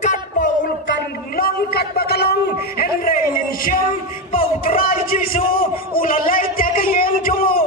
kat bau kan long kat bakalong henry nin syam bau trai jisu ulalai jaga yang jongo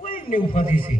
wei ne ufarisi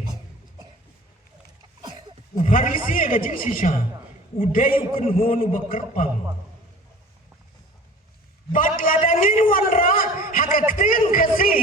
aga jinsisha udai ukun honu bakerpang batladangin wanra hakaktin kasi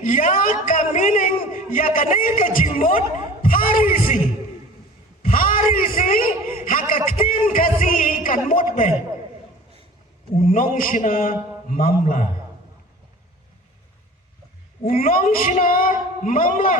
ya kamining ya kanay ka jingmot Parisi hakaktin kasi kan motbe unong shina mamla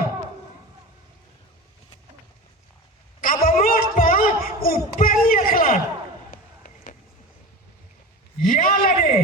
kabamot pa upen yaklat yalade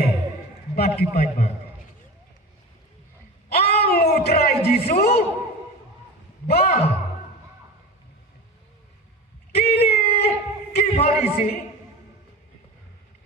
bati pajma ang mutray jisu ba kini ki Farisi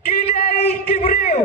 kini ki beriu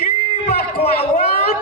ki bakwawat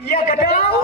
ya kadau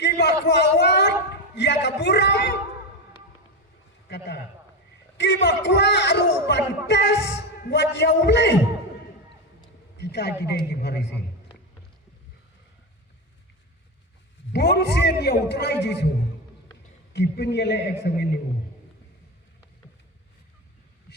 ki bakwawat ya kaburam kata ki bakwa aru pantes wat yaulai kita kini ki Farisi bonsen ya utrai jisu kipen yele eksangen ni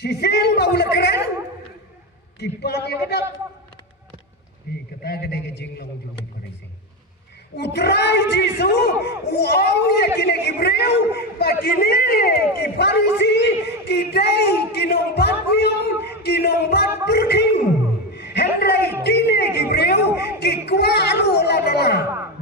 sisen baula keren kipan ya kedap di kata kena kejing lawan jumpa Farisi utrai jisu uang ya kini Ibreu pakini ki Farisi kidai kinombat nium kinombat berking henry kini Ibreu kikwa anu ladala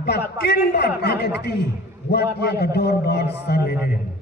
bakin bat hakakti wat ya kador bar saneren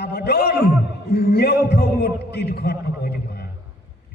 kabadon nyau pungut kidukhat apa jumpa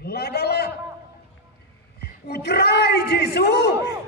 ladala utrai jisu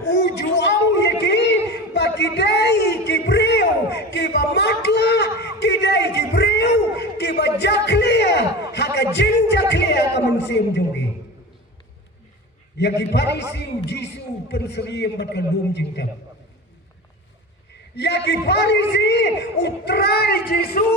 ujuang yaki bakidai kibriu kibamatla kidai kibriu kibajaklia hakajin jaklia kamunsim jogi yaki Farisi jisu penseriam batkalum jingkap yaki Farisi utrai jisu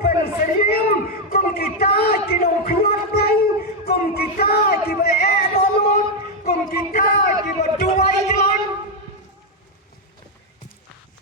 penseriam kum kita kinong keluar bang kum kita kiba edolmot kum kita kiba dua iklan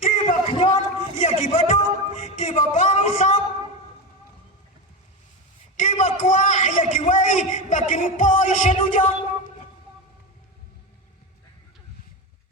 kiba knyot ya kiba duk kiba bangsap kiba kwa ya kiwei bakin poi shedujang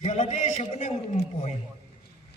jalade sebenang rumpoi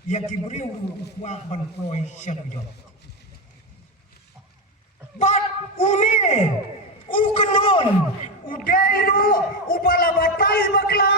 ya kibriu kwa ban poi shedujang bat uni ukenon udairu ubalabatai bakla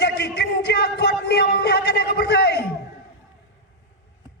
yaki kenja kot niam hakane kepertai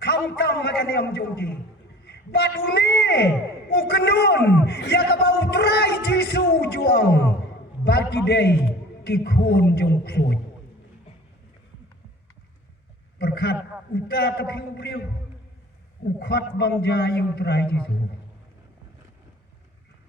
kam hakane am jongki bat uni ukenon yakabau trai jisu juang bagi dei kikun jong kroj perkat uta tapi ubriu ukhat bangja yang trai jisu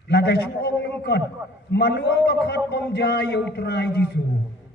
lada chuong lungkot manuwa bakhat bamja yau trai jisu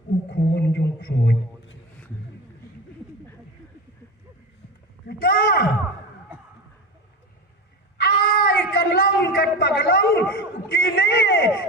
ukon jong kroj uta ai kan long kat pagalong kini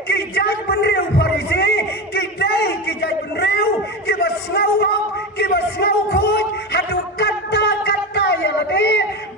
ki jaj penriu Farisi ki dai ki jaj penriu ki basnau hop ki basnau khoj hadu kata ya lade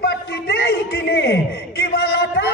bat ki dai kini ki balada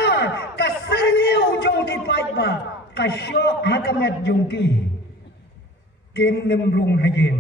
kasarnya ujung di pajma kasyo hakamat jongki ken nemrung hajen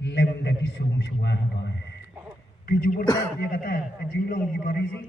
lem daki sum suah ba piju berkat dia kata kajilong ki Farisi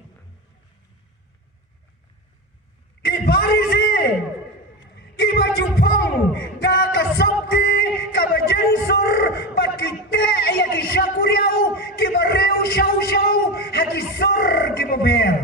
ki baju pong da kasakti ka bajensur bakite ya ki syakuriau ki bareu syau haki sur ki baber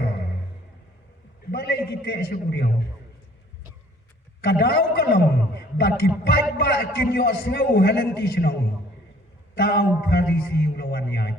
balai kita syakuriau kadau kalong baki pajba kinyo snau halanti snau tau Farisi ulawan yai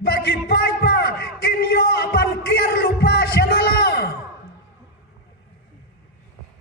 bagi pajba kinyo bankir lupa syanala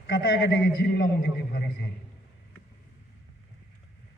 kata dengan jilong juga Farisi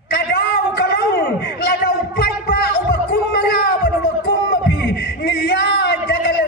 kadau kalong ladau pajba ubakum mga banubakum mapi niya jagal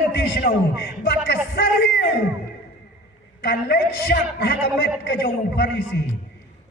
sinong bat kasargiu kalet syak hakamet kajong Parisi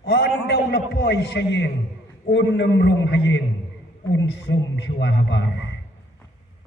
on daw lapoy sayen un nemrung hayen un sum syuahabar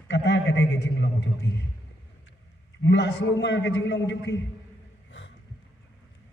kata kadai ke jinglong juki melas rumah ke jinglong juki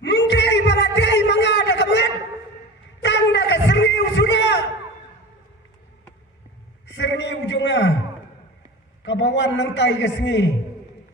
mungkai baradai mangada kamet tanda keserniu sudah serniu junga kabawan nang tai kesni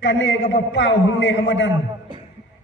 kane kabapau hune hamadan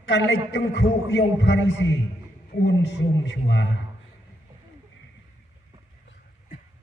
kalai tengku yang Parisi un sum syuah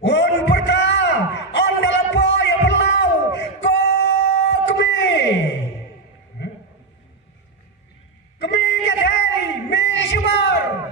on perta on dalam poy belau ko kemi kadai mi syubar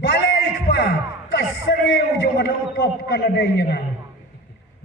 balik pa kaseriu jawan opop kaladai nga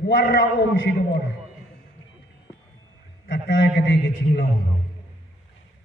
warra sidor kata kadai ke jinglong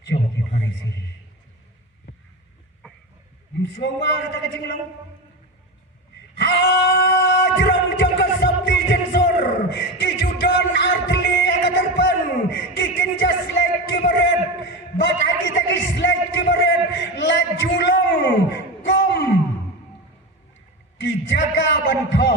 jongki Parisi semua kata ke jinglong hajram jangka sabti jensor ki judan artli akatarpan ki kinjas lek ki baret bat aki takis lek ki baret lajulong kom ki jaga banto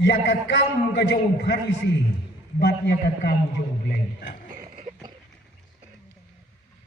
yakakam ka jong Parisi bat yakakam jong blay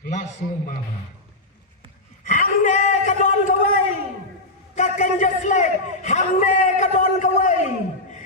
langsung mama hamne kadon kawai kakanjas lek hamne kadon kawai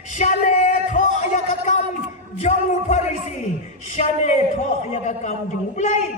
shane tho yakakam jong Parisi shane tho yakakam jong blay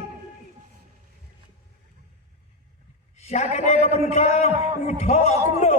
syakane kabenta utho akuno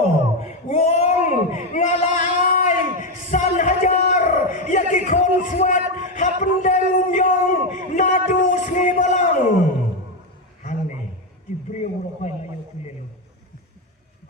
wong ngalai san hajar yaki kon swat hapendeng umyong nadus ni balang hanne ibriyo rokai na yokulelo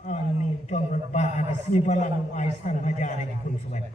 ani tomrat ba ada sni balang ai san hajar yaki kon swat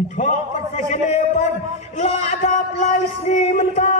utho patsashane pan la adap lais ni menta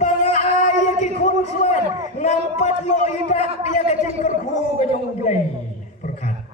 bangai yaki kon swat ngampat lo indah ya kecil kerku kanyong blay perkat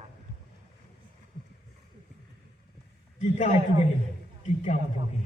kita gini kita mungkin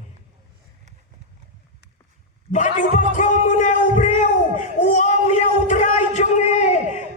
baju bakom mune ubreu uang ya utrai jonge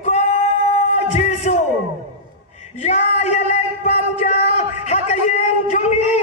ko Jesu ya lek pamja hakayem jonge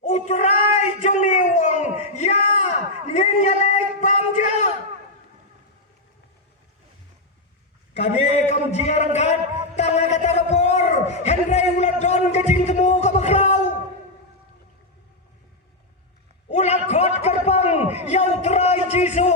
utrai jonge uang ya nyen lek pamja kami kamjiaran kat tanga kata kapor Henry uladon kecing temu kabakrau ulat kot kerbang yang terai Jesu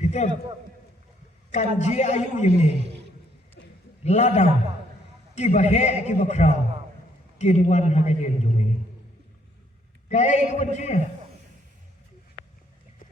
kita kanji ayu ini ladang kibahe kibakrau kiruan hakayen jumi kai kunci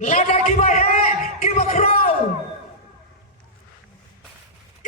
ladang kibahe kibakrau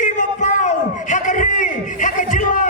kibapau hakari hakajila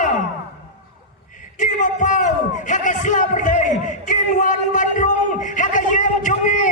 kibapau hakasla berdai kinwan bandung hakayem jumi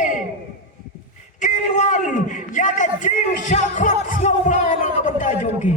kinwan yakajing syakot snowman kabanta jongki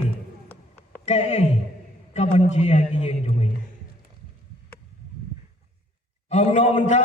kai kabanjia kiyeng jumi amno menta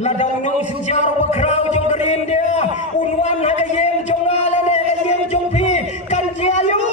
ladang nong sejarah bakrau jongkerin dia unwan hakayem jongale ne hakayem jongpi kanjiayu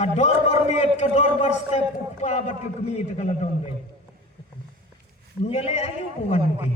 kador barmiet kador bar step uppa bat kemi tekala donggai nyale ayu buwan ki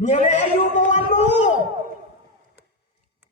nyale ayu buwan lu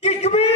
kikmi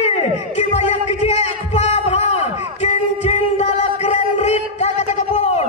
kibayak kijek pa bha kinjin dala keren rit kata kapor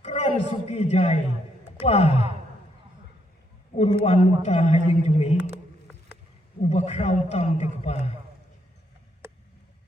keren suki jai pa unwan ta haying jumi ubakrau tam tekpa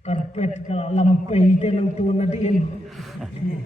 karpet kalau lampai tenang tu nadin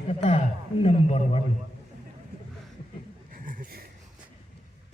kata number 1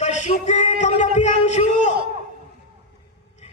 kasyuki kamda piang syu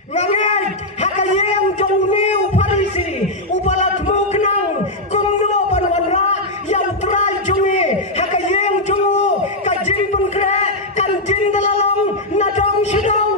ngangai hakayem jong niu Parisi ubalat mo kenang kumno panwanra yang terai jungi hakayem jongo kajing pengkre kanjing dalalong nadong sidong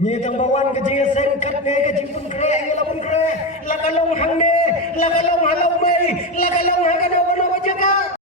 ni tang kawan ke jia sen kat ne ke jipun kre la pun kre la kalong hang ne la kalong